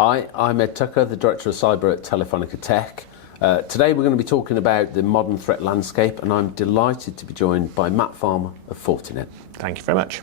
Hi, I'm Ed Tucker, the Director of Cyber at Telefónica Tech. Today we're going to be talking about the modern threat landscape, and I'm delighted to be joined by Matt Farmer of Fortinet. Thank you very much.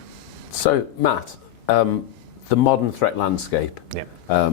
So, Matt, the modern threat landscape. Yeah.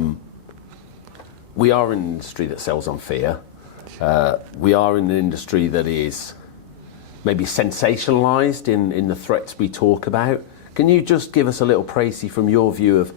We are in an industry that sells on fear. We are in an industry that is maybe sensationalized in the threats we talk about. Can you just give us a little précis from your view of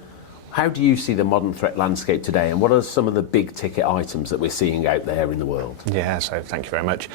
how do you see the modern threat landscape today, and what are some of the big ticket items that we're seeing out there in the world? Yeah, so thank you very much.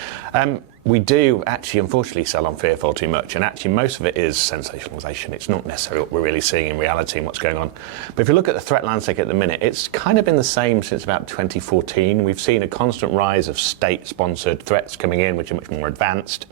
We do actually, unfortunately, sell on fear far too much, and actually most of it is sensationalisation. It's not necessarily what we're really seeing in reality and what's going on. But if you look at the threat landscape at the minute, it's kind of been the same since about 2014. We've seen a constant rise of state-sponsored threats coming in, which are much more advanced.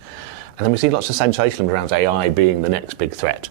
And then we see lots of sensationalism around AI being the next big threat.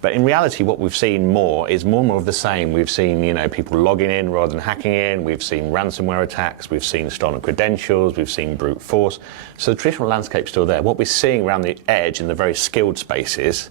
But in reality, what we've seen more is more and more of the same. We've seen, people logging in rather than hacking in. We've seen ransomware attacks. We've seen stolen credentials. We've seen brute force. So the traditional landscape's still there. What we're seeing around the edge in the very skilled spaces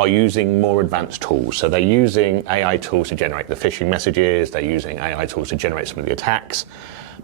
are using more advanced tools. So they're using AI tools to generate the phishing messages. They're using AI tools to generate some of the attacks.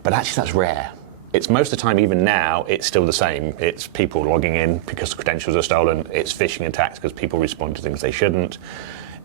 But actually, that's rare. It's most of the time, even now, it's still the same. It's people logging in because the credentials are stolen. It's phishing attacks because people respond to things they shouldn't.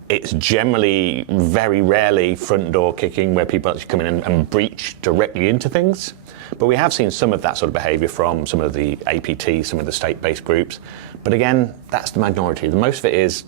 It's generally, very rarely, front door kicking where people actually come in and breach directly into things. But we have seen some of that sort of behavior from some of the APT, some of the state-based groups. But again, that's the minority. The most of it is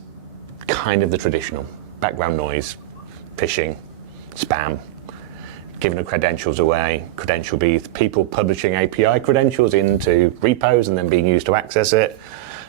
kind of the traditional. Background noise, phishing, spam, giving the credentials away, credential beef, people publishing API credentials into repos and then being used to access it.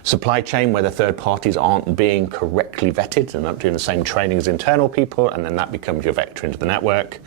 Supply chain where the third parties aren't being correctly vetted and not doing the same training as internal people, and then that becomes your vector into the network.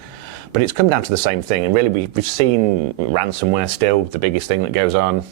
But it's come down to the same thing, and really we've seen ransomware still the biggest thing that goes on,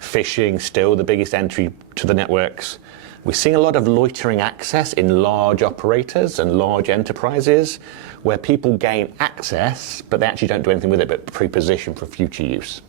phishing still the biggest entry to the networks. We're seeing a lot of loitering access in large operators and large enterprises where people gain access, but they actually don't do anything with it but pre-position for future use.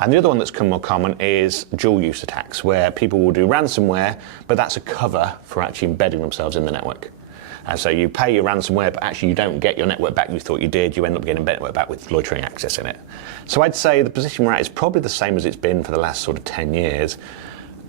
And the other one that's come more common is dual use attacks, where people will do ransomware, but that's a cover for actually embedding themselves in the network. And so you pay your ransomware, but actually you don't get your network back you thought you did. You end up getting a network back with loitering access in it. So I'd say the position we're at is probably the same as it's been for the last sort of 10 years.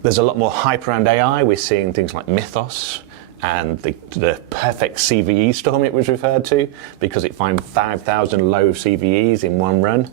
There's a lot more hype around AI. We're seeing things like Mythos and the perfect CVE storm it was referred to, because it finds 5,000 low CVEs in one run.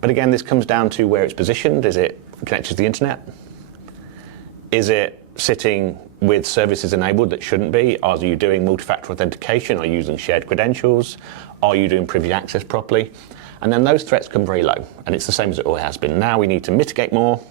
But again, this comes down to where it's positioned. Is it connected to the internet? Is it sitting with services enabled that shouldn't be? Are you doing multi-factor authentication? Are you using shared credentials? Are you doing privileged access properly? And then those threats come very low, and it's the same as it always has been. Now we need to mitigate more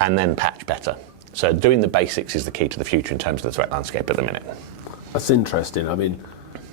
and then patch better. So doing the basics is the key to the future in terms of the threat landscape at the minute. That's interesting. I mean,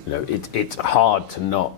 it's hard to not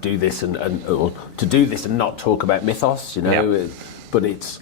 do this or to do this and not talk about Mythos, Yeah. But it's,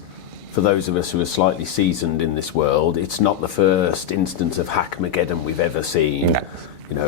for those of us who are slightly seasoned in this world, it's not the first instance of Hackmageddon we've ever seen. No.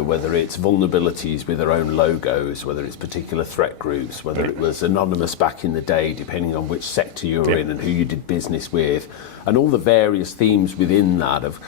Whether it's vulnerabilities with their own logos, whether it's particular threat groups, whether it was anonymous back in the day, depending on which sector you're in and who you did business with, and all the various themes within that of,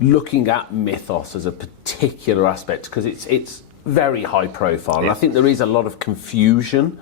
looking at Mythos as a particular aspect, because it's very high profile. And I think there is a lot of confusion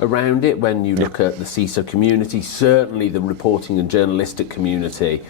around it when you look at the CISO community, certainly the reporting and journalistic community.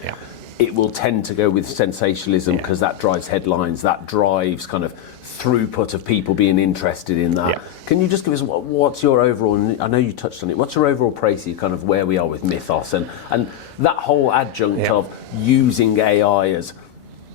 It will tend to go with sensationalism because that drives headlines, that drives kind of throughput of people being interested in that. Can you just give us what's your overall, I know you touched on it, what's your overall précis kind of where we are with Mythos and that whole adjunct of using AI as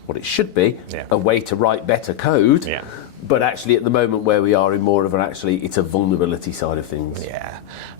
what it should be, a way to write better code, but actually at the moment where we are in more of it's a vulnerability side of things.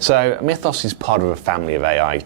So Mythos is part of a family of AI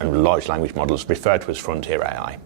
and large language models referred to as frontier AI.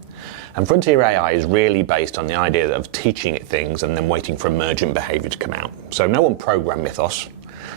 And frontier AI is really based on the idea of teaching it things and then waiting for emergent behavior to come out. So no one programmed Mythos.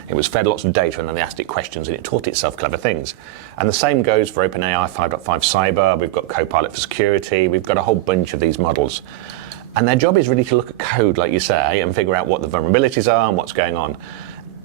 It was fed lots of data and then they asked it questions and it taught itself clever things. And the same goes for OpenAI 5.5 Cyber. We've got Copilot for security. We've got a whole bunch of these models. And their job is really to look at code, like you say, and figure out what the vulnerabilities are and what's going on.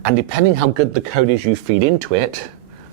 And depending how good the code is you feed into it,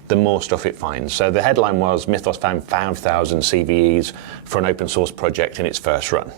the more stuff it finds. So the headline was Mythos found 5,000 CVEs for an open source project in its first run.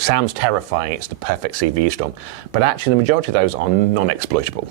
sounds terrifying, it's the perfect CVE storm. But actually the majority of those are non-exploitable.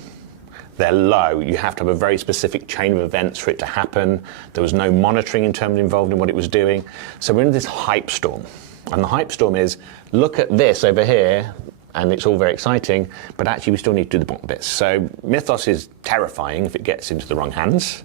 They're low. You have to have a very specific chain of events for it to happen. There was no monitoring in terms involved in what it was doing. So we're in this hype storm. And the hype storm is, look at this over here, and it's all very exciting, but actually we still need to do the bottom bits. So Mythos is terrifying if it gets into the wrong hands,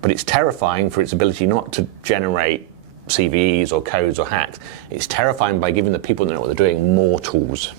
but it's terrifying for its ability not to generate CVEs or codes or hacks. It's terrifying by giving the people that know what they're doing more tools.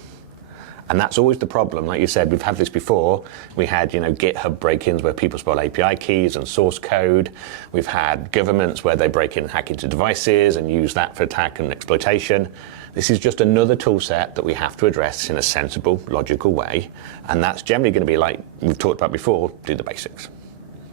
And that's always the problem. Like you said, we've had this before. We had, GitHub break-ins where people spoil API keys and source code. We've had governments where they break in and hack into devices and use that for attack and exploitation. This is just another tool set that we have to address in a sensible, logical way. And that's generally going to be like we've talked about before, do the basics.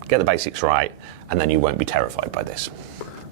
Get the basics right, and then you won't be terrified by this.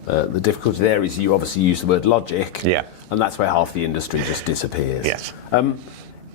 The difficulty there is you obviously use the word logic, Yeah. and that's where half the industry just disappears. Yes.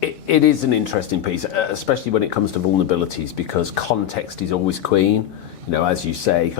It is an interesting piece, especially when it comes to vulnerabilities, because context is always queen. As you say,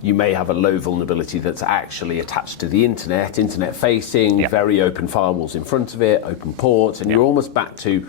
you may have a low vulnerability that's actually attached to the internet facing, very open firewalls in front of it, open ports, and you're almost back to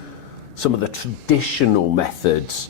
some of the traditional methods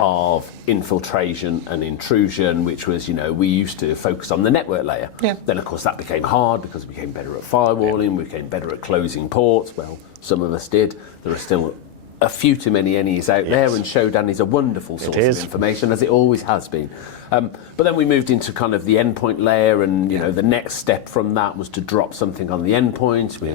of infiltration and intrusion, which was, we used to focus on the network layer. Yeah. Then, of course, that became hard because we became better at firewalling, we became better at closing ports. Well, some of us did. There are still a few too many NEs out there, and Shodan is a wonderful source of information, as it always has been. But then we moved into kind of the endpoint layer, and the next step from that was to drop something on the endpoint. We were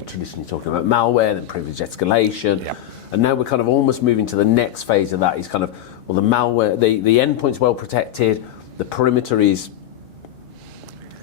traditionally talking about malware, then privilege escalation, and now we're kind of almost moving to the next phase of that. Is kind of, well, the malware, the endpoint's well protected, the perimeter is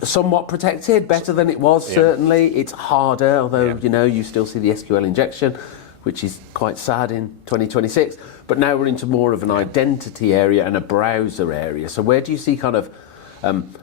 somewhat protected, better than it was, certainly. It's harder, although, you still see the SQL injection, which is quite sad in 2026. But now we're into more of an identity area and a browser area. So where do you see kind of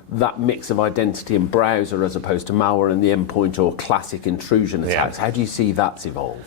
that mix of identity and browser as opposed to malware and the endpoint or classic intrusion attacks? How do you see that's evolved?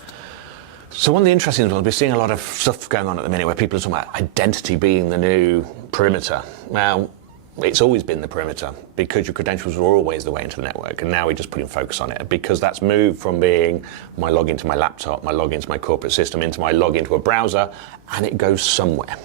So one of the interesting ones, we're seeing a lot of stuff going on at the minute where people are talking about identity being the new perimeter. Now, it's always been the perimeter because your credentials were always the way into the network, and now we're just putting focus on it because that's moved from being my login to my laptop, my login to my corporate system, into my login to a browser, and it goes somewhere.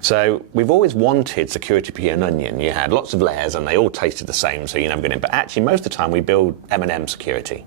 So we've always wanted security to be an onion. You had lots of layers and they all tasted the same, so you never get in. But actually, most of the time we build M&M security,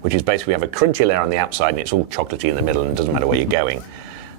which is basically we have a crunchy layer on the outside and it's all chocolatey in the middle and it doesn't matter where you're going.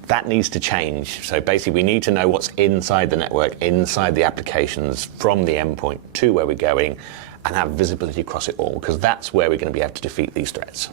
That needs to change. So basically we need to know what's inside the network, inside the applications, from the endpoint to where we're going, and have visibility across it all, because that's where we're going to be able to defeat these threats.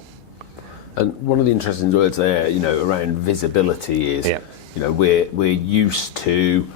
And one of the interesting words there, around visibility is, we're used to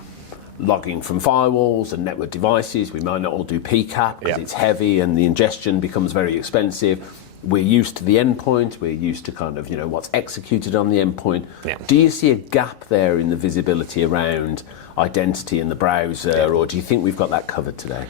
logging from firewalls and network devices. We might not all do PCAP because it's heavy and the ingestion becomes very expensive. We're used to the endpoint, we're used to kind of, what's executed on the endpoint. Yeah. Do you see a gap there in the visibility around identity in the browser, or do you think we've got that covered today?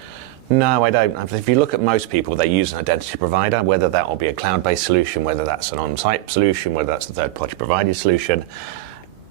No, I don't. If you look at most people, they use an identity provider, whether that will be a cloud-based solution, whether that's an on-site solution, whether that's a third-party provided solution.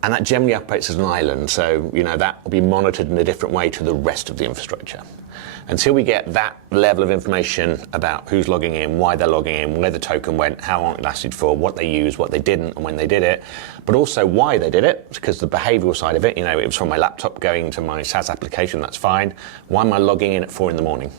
And that generally operates as an island, so that will be monitored in a different way to the rest of the infrastructure. Until we get that level of information about who's logging in, why they're logging in, where the token went, how long it lasted for, what they used, what they didn't, and when they did it, but also why they did it, because the behavioural side of it, it was from my laptop going to my SaaS application, that's fine. Why am I logging in at 4 a.m?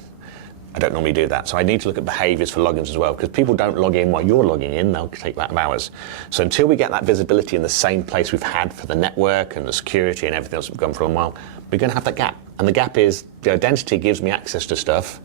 I don't normally do that. So I need to look at behaviours for logins as well, because people don't log in while you're logging in, they'll take that of hours. So until we get that visibility in the same place we've had for the network and the security and everything else we've gone for a while, we're going to have that gap. And the gap is the identity gives me access to stuff.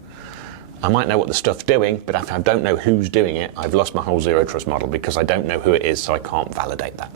I might know what the stuff's doing, but if I don't know who's doing it, I've lost my whole zero trust model because I don't know who it is, so I can't validate that.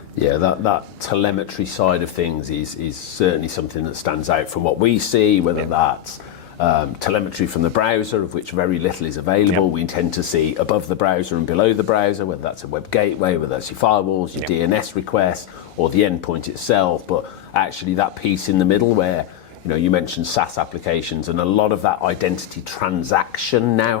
Yeah, that telemetry side of things is certainly something that stands out from what we see, whether that's telemetry from the browser, of which very little is available. We tend to see above the browser and below the browser, whether that's a web gateway, whether that's your firewalls, your DNS requests, or the endpoint itself. But actually that piece in the middle where, you mentioned SaaS applications, and a lot of that identity transaction now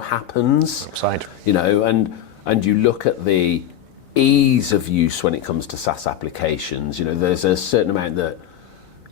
happens. Outside. And you look at the ease of use when it comes to SaaS applications. There's a certain amount that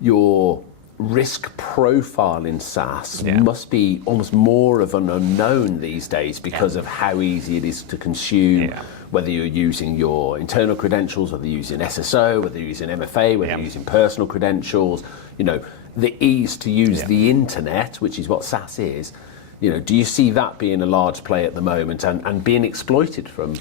your risk profile in SaaS must be almost more of an unknown these days because of how easy it is to consume, whether you're using your internal credentials, whether you're using SSO, whether you're using MFA, whether you're using personal credentials, the ease to use the internet, which is what SaaS is, do you see that being a large play at the moment and being exploited from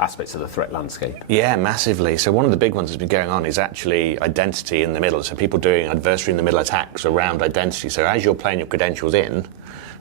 aspects of the threat landscape? Yeah, massively. So one of the big ones that's been going on is actually identity in the middle. So people doing adversary in the middle attacks around identity. So as you're playing your credentials in,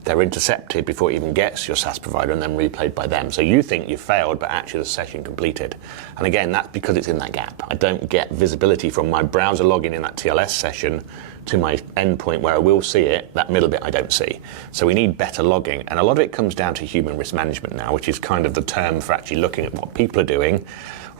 they're intercepted before it even gets your SaaS provider and then replayed by them. So you think you've failed, but actually the session completed. And again, that's because it's in that gap. I don't get visibility from my browser login in that TLS session to my endpoint where I will see it. That middle bit I don't see. So we need better logging. And a lot of it comes down to human risk management now, which is kind of the term for actually looking at what people are doing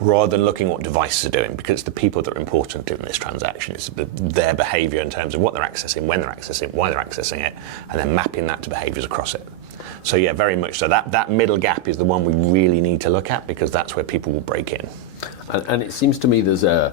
rather than looking at what devices are doing, because it's the people that are important in this transaction. It's their behavior in terms of what they're accessing, when they're accessing, why they're accessing it, and then mapping that to behaviors across it. So yeah, very much so. That middle gap is the one we really need to look at, because that's where people will break in. And it seems to me there's a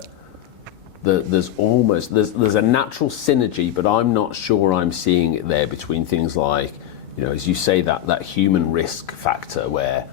natural synergy, but I'm not sure I'm seeing it there between things like, as you say, that human risk factor where,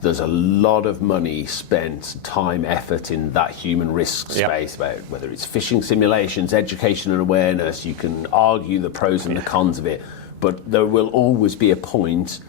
there's a lot of money spent, time, effort in that human risk space, about whether it's phishing simulations, education and awareness. You can argue the pros and the cons of it, but there will always be a point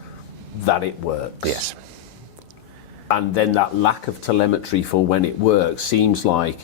that it works. Yes. And then that lack of telemetry for when it works seems like,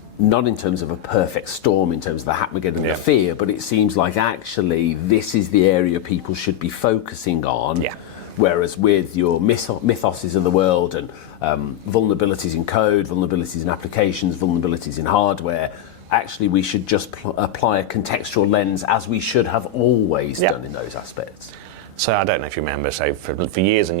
not in terms of a perfect storm, in terms of the Hackmageddon and the fear, but it seems like actually this is the area people should be focusing on. Yeah. Whereas with your mythoses of the world and vulnerabilities in code, vulnerabilities in applications, vulnerabilities in hardware, actually we should just apply a contextual lens, as we should have always done in those aspects. So I don't know if you remember, so for years and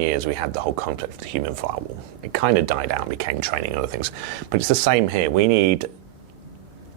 years we had the whole concept of the human firewall. It kind of died out and became training and other things. But it's the same here. We need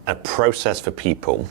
a process for people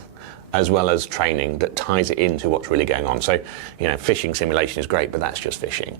as well as training that ties it into what's really going on. So, phishing simulation is great, but that's just phishing.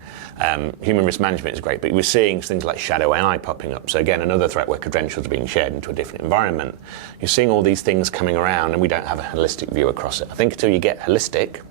Human risk management is great, but we're seeing things like shadow AI popping up. So again, another threat where credentials are being shared into a different environment. You're seeing all these things coming around and we don't have a holistic view across it. I think until you get holistic,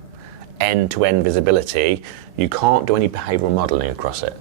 end-to-end visibility, you can't do any behavioral modeling across it.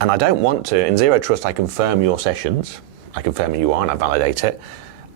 And I don't want to, in Zero Trust, I confirm your sessions, I confirm who you are and I validate it.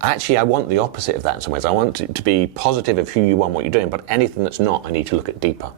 Actually, I want the opposite of that in some ways. I want it to be positive of who you are and what you're doing, but anything that's not, I need to look at deeper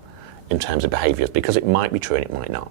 in terms of behaviours, because it might be true and it might not.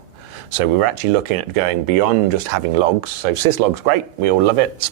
So we're actually looking at going beyond just having logs. So syslog's great, we all love it.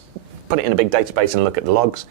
Put it in a big database and look at the logs.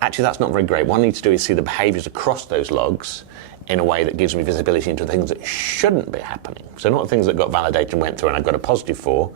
Actually, that's not very great. What I need to do is see the behaviours across those logs in a way that gives me visibility into the things that shouldn't be happening. So not the things that got validated and went through and I got a positive for,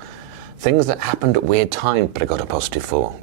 things that happened at weird times but I got a positive for.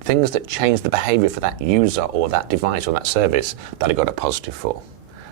Things that change the behaviour for that user or that device or that service that I got a positive for.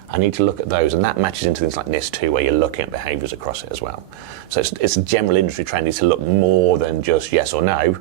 I need to look at those, and that matches into things like NIST 2, where you're looking at behaviours across it as well. So it's a general industry trend is to look more than just yes or no.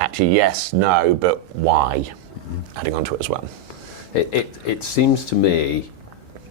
Actually, yes, no, but why? Adding on to it as well. It seems to me,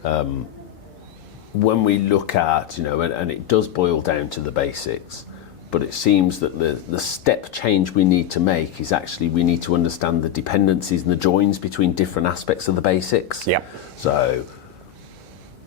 when we look at, and it does boil down to the basics, but it seems that the step change we need to make is actually we need to understand the dependencies and the joins between different aspects of the basics. Yep. So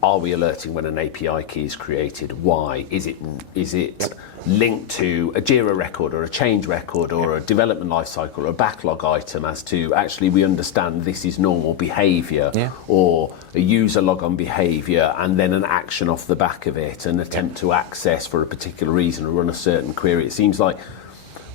are we alerting when an API key is created? Why? Is it linked to a JIRA record or a change record or a development lifecycle or a backlog item, as to actually we understand this is normal behaviour, or a user logon behaviour and then an action off the back of it, an attempt to access for a particular reason or run a certain query. It seems like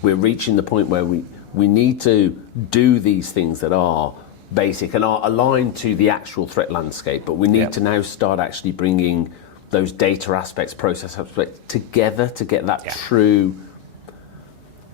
we're reaching the point where we need to do these things that are basic and are aligned to the actual threat landscape, but we need to now start actually bringing those data aspects, process aspects together to get that true,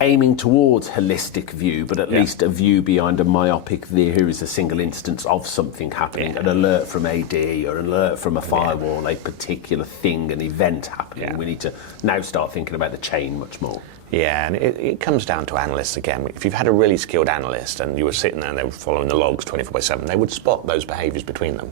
aiming towards holistic view, but at least a view behind a myopic, here is a single instance of something happening, an alert from AD or an alert from a firewall, a particular thing, an event happening. We need to now start thinking about the chain much more. Yeah, and it comes down to analysts again. If you've had a really skilled analyst and you were sitting there and they were following the logs 24/7, they would spot those behaviours between them.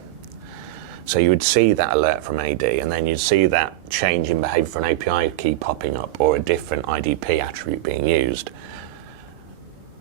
So you would see that alert from AD, and then you'd see that change in behaviour for an API key popping up or a different IDP attribute being used.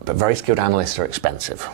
But very skilled analysts are expensive.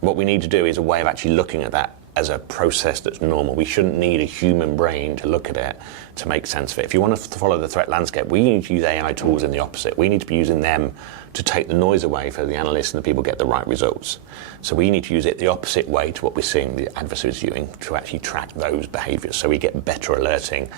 What we need to do is a way of actually looking at that as a process that's normal. We shouldn't need a human brain to look at it to make sense of it. If you want to follow the threat landscape, we need to use AI tools in the opposite. We need to be using them to take the noise away so the analysts and the people get the right results. So we need to use it the opposite way to what we're seeing the adversaries doing to actually track those behaviours so we get better alerting.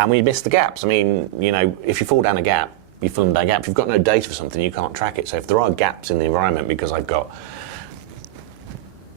And we miss the gaps. I mean, you know, if you fall down a gap, you fall down a gap. If you've got no data for something, you can't track it. So if there are gaps in the environment because I've got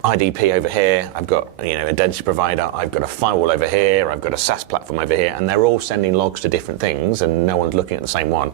IDP over here, I've got a density provider, I've got a firewall over here, I've got a SaaS platform over here, and they're all sending logs to different things and no one's looking at the same one.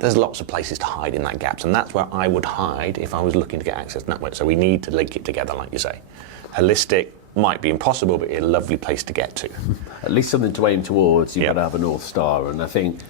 There's lots of places to hide in that gaps, and that's where I would hide if I was looking to get access to network. So we need to link it together, like you say. Holistic might be impossible, but a lovely place to get to. At least something to aim towards. You've got to have a North Star, and I think,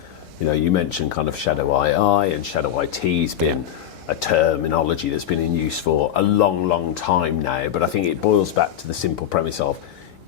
you mentioned kind of shadow AI, and shadow IT's been a terminology that's been in use for a long, long time now, but I think it boils back to the simple premise of,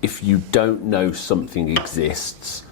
if you don't know something exists,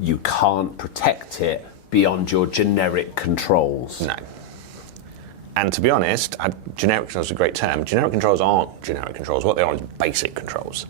you can't protect it beyond your generic controls. No. And to be honest, generic controls is a great term. Generic controls aren't generic controls. What they are is basic controls.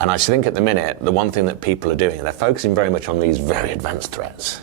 And I think at the minute, the one thing that people are doing, they're focusing very much on these very advanced threats.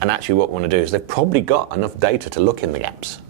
And actually what we want to do is they've probably got enough data to look in the gaps.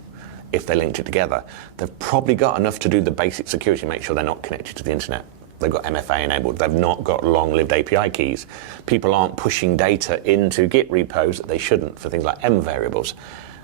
If they linked it together, they've probably got enough to do the basic security, make sure they're not connected to the internet. They've got MFA enabled. They've not got long-lived API keys. People aren't pushing data into Git repos that they shouldn't for things like M variables.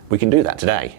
We can do that today.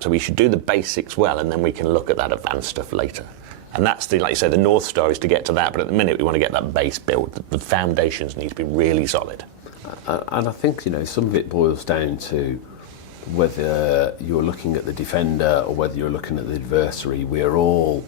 So we should do the basics well, and then we can look at that advanced stuff later. And that's like you said, the North Star is to get to that. But at the minute, we want to get that base built. The foundations need to be really solid. And I think, some of it boils down to whether you're looking at the defender or whether you're looking at the adversary. We're all,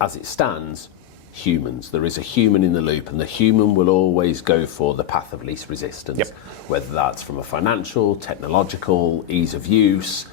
as it stands, humans. There is a human in the loop, and the human will always go for the path of least resistance, whether that's from a financial, technological, ease of use.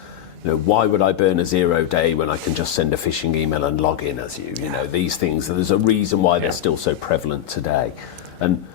Why would I burn a 0 day when I can just send a phishing email and log in as you? These things, there's a reason why they're still so prevalent today. And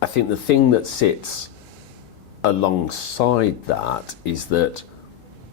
I think the thing that sits alongside that is that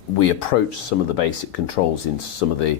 we approach some of the basic controls in some of the,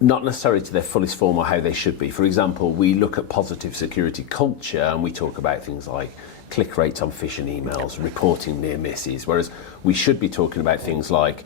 not necessarily to their fullest form or how they should be. For example, we look at positive security culture and we talk about things like click rates on phishing emails, reporting near misses, whereas we should be talking about things like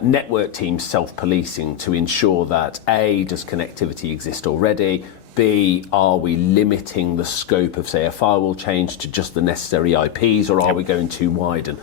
network teams self-policing to ensure that A, does connectivity exist already? B, are we limiting the scope of, say, a firewall change to just the necessary IPs, or are we going too wide? And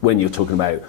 when you're talking about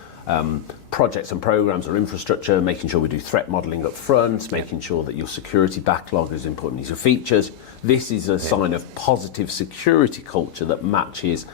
projects and programs or infrastructure, making sure we do threat modeling up front, making sure that your security backlog is important as your features. This is a sign of positive security culture that matches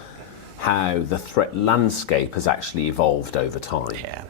how the threat landscape has actually evolved over time. Yeah.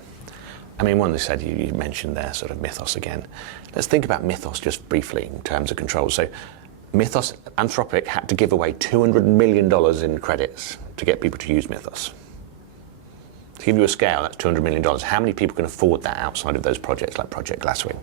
I mean, one they said, you mentioned there sort of Mythos again. Let's think about Mythos just briefly in terms of controls. So Mythos, Anthropic had to give away $200 million in credits to get people to use Mythos. To give you a scale, that's $200 million. How many people can afford that outside of those projects like Project Glasswing?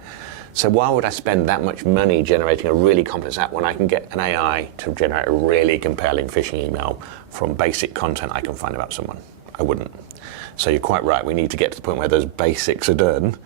So why would I spend that much money generating a really complex app when I can get an AI to generate a really compelling phishing email from basic content I can find about someone? I wouldn't. So you're quite right, we need to get to the point where those basics are done.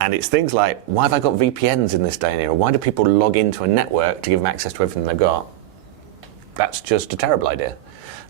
And it's things like, why have I got VPNs in this day and era? Why do people log into a network to give them access to everything they've got? That's just a terrible idea.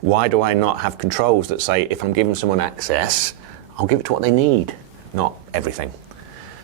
Why do I not have controls that say, if I'm giving someone access, I'll give it to what they need, not everything?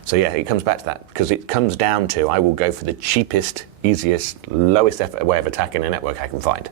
So yeah, it comes back to that, because it comes down to, I will go for the cheapest, easiest, lowest effort way of attacking a network I can find,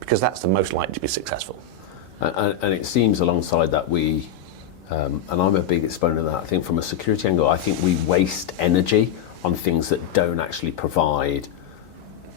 because that's the most likely to be successful. And it seems alongside that we, and I'm a big exponent of that, I think from a security angle, I think we waste energy on things that don't actually provide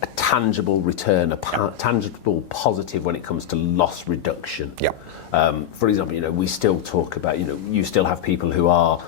a tangible return, tangible positive when it comes to loss reduction. For example, we still talk about, you still have people who are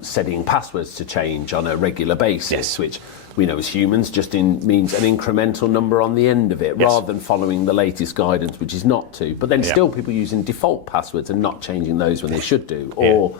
setting passwords to change on a regular basis, which we know as humans just means an incremental number on the end of it, rather than following the latest guidance, which is not to. But then still people using default passwords and not changing those when they should do. Or,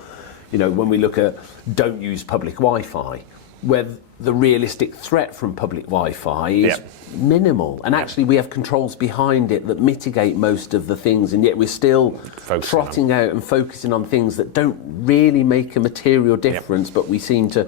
when we look at don't use public Wi-Fi, where the realistic threat from public Wi-Fi is minimal. And actually we have controls behind it that mitigate most of the things, and yet we're still trotting out and focusing on things that don't really make a material difference, but we seem to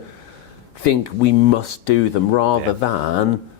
think we must do them rather than,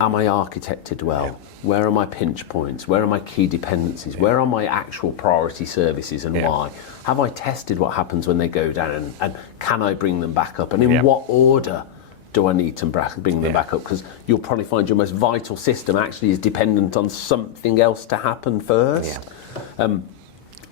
am I architected well? Yeah. Where are my pinch points? Where are my key dependencies? Where are my actual priority services and why? Have I tested what happens when they go down and can I bring them back up? And in what order do I need to bring them back up? Because you'll probably find your most vital system actually is dependent on something else to happen first. And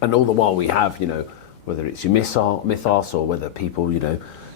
all the while we have, whether it's your mythos or whether people,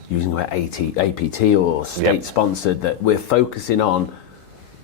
using APT or state-sponsored, that we're focusing on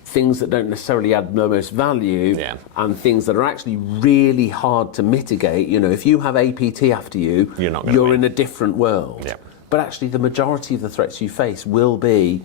things that don't necessarily add the most value and things that are actually really hard to mitigate. If you have APT after you, you're in a different world. But actually the majority of the threats you face will be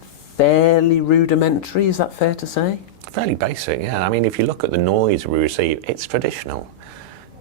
fairly rudimentary, is that fair to say? Fairly basic, yeah. I mean, if you look at the noise we receive, it's traditional.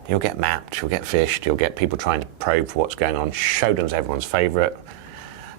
You'll get mapped, you'll get phished, you'll get people trying to probe for what's going on. Shodan's everyone's favourite.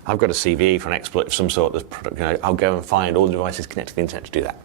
I've got a CVE for an exploit of some sort. I'll go and find all the devices connected to the internet to do that.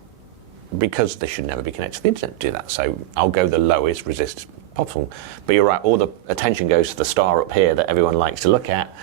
Because they should never be connected to the internet to do that. So I'll go the lowest resist possible. But you're right, all the attention goes to the star up here that everyone likes to look at,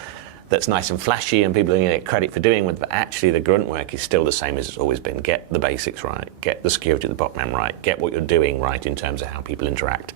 that's nice and flashy and people are going to get credit for doing with, but actually the grunt work is still the same as it's always been. Get the basics right, get the security at the bottom end right, get what you're doing right in terms of how people interact.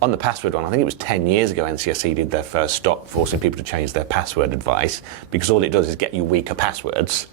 On the password one, I think it was 10 years ago NCSC did their first stop forcing people to change their password advice, because all it does is get you weaker passwords.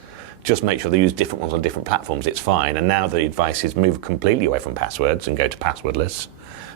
Just make sure they use different ones on different platforms, it's fine. And now the advice is move completely away from passwords and go to passwordless,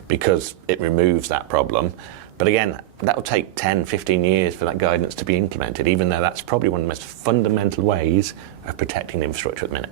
because it removes that problem. But again, that will take 10, 15 years for that guidance to be implemented, even though that's probably one of the most fundamental ways of protecting the infrastructure at the minute.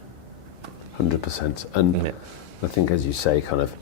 100%. And I think, as you say, kind of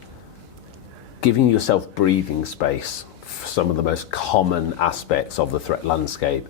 giving yourself breathing space for some of the most common aspects of the threat landscape.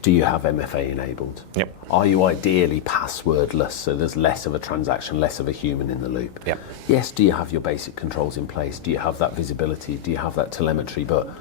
Do you have MFA enabled? Yep. Are you ideally passwordless, so there's less of a transaction, less of a human in the loop? Yep. Yes, do you have your basic controls in place? Do you have that visibility? Do you have that telemetry? But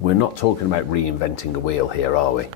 we're not talking about reinventing a wheel here, are we?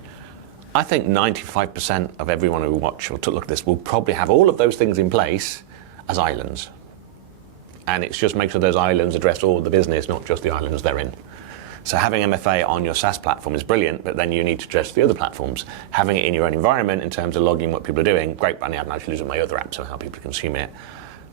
I think 95% of everyone who watch or to look at this will probably have all of those things in place as islands. And it's just make sure those islands address all the business, not just the islands they're in. So having MFA on your SaaS platform is brilliant, but then you need to address the other platforms. Having it in your own environment in terms of logging what people are doing, great, but I can actually use it in my other apps and how people consume it.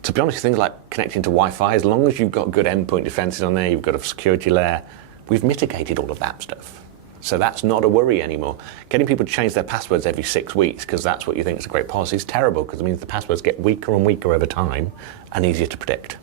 To be honest, things like connecting to Wi-Fi, as long as you've got good endpoint defenses on there, you've got a security layer, we've mitigated all of that stuff. So that's not a worry anymore. Getting people to change their passwords every 6 weeks, because that's what you think is a great policy, is terrible, because it means the passwords get weaker and weaker over time and easier to predict.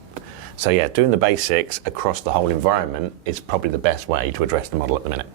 So yeah, doing the basics across the whole environment is probably the best way to address the model at the minute.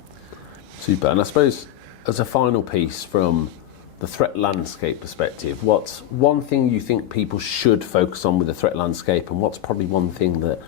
Super. And I suppose as a final piece from the threat landscape perspective, what's one thing you think people should focus on with the threat landscape, and what's probably one thing that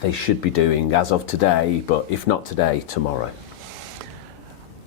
they should be doing as of today, but if not today, tomorrow?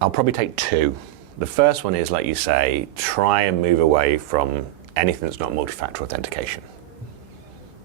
I'll probably take two. The first one is, like you say, try and move away from anything that's not multi-factor authentication,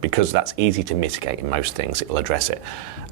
because that's easy to mitigate in most things, it'll address it.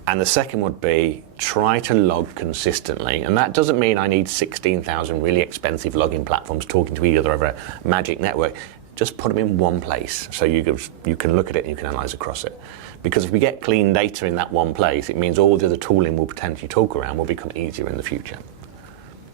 And the second would be, try to log consistently. And that doesn't mean I need 16,000 really expensive logging platforms talking to each other over a magic network. Just put them in one place so you can look at it and you can analyze across it. Because if we get clean data in that one place, it means all the other tooling we'll potentially talk around will become easier in the future.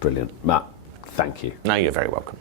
Brilliant. Matt, thank you. No, you're very welcome.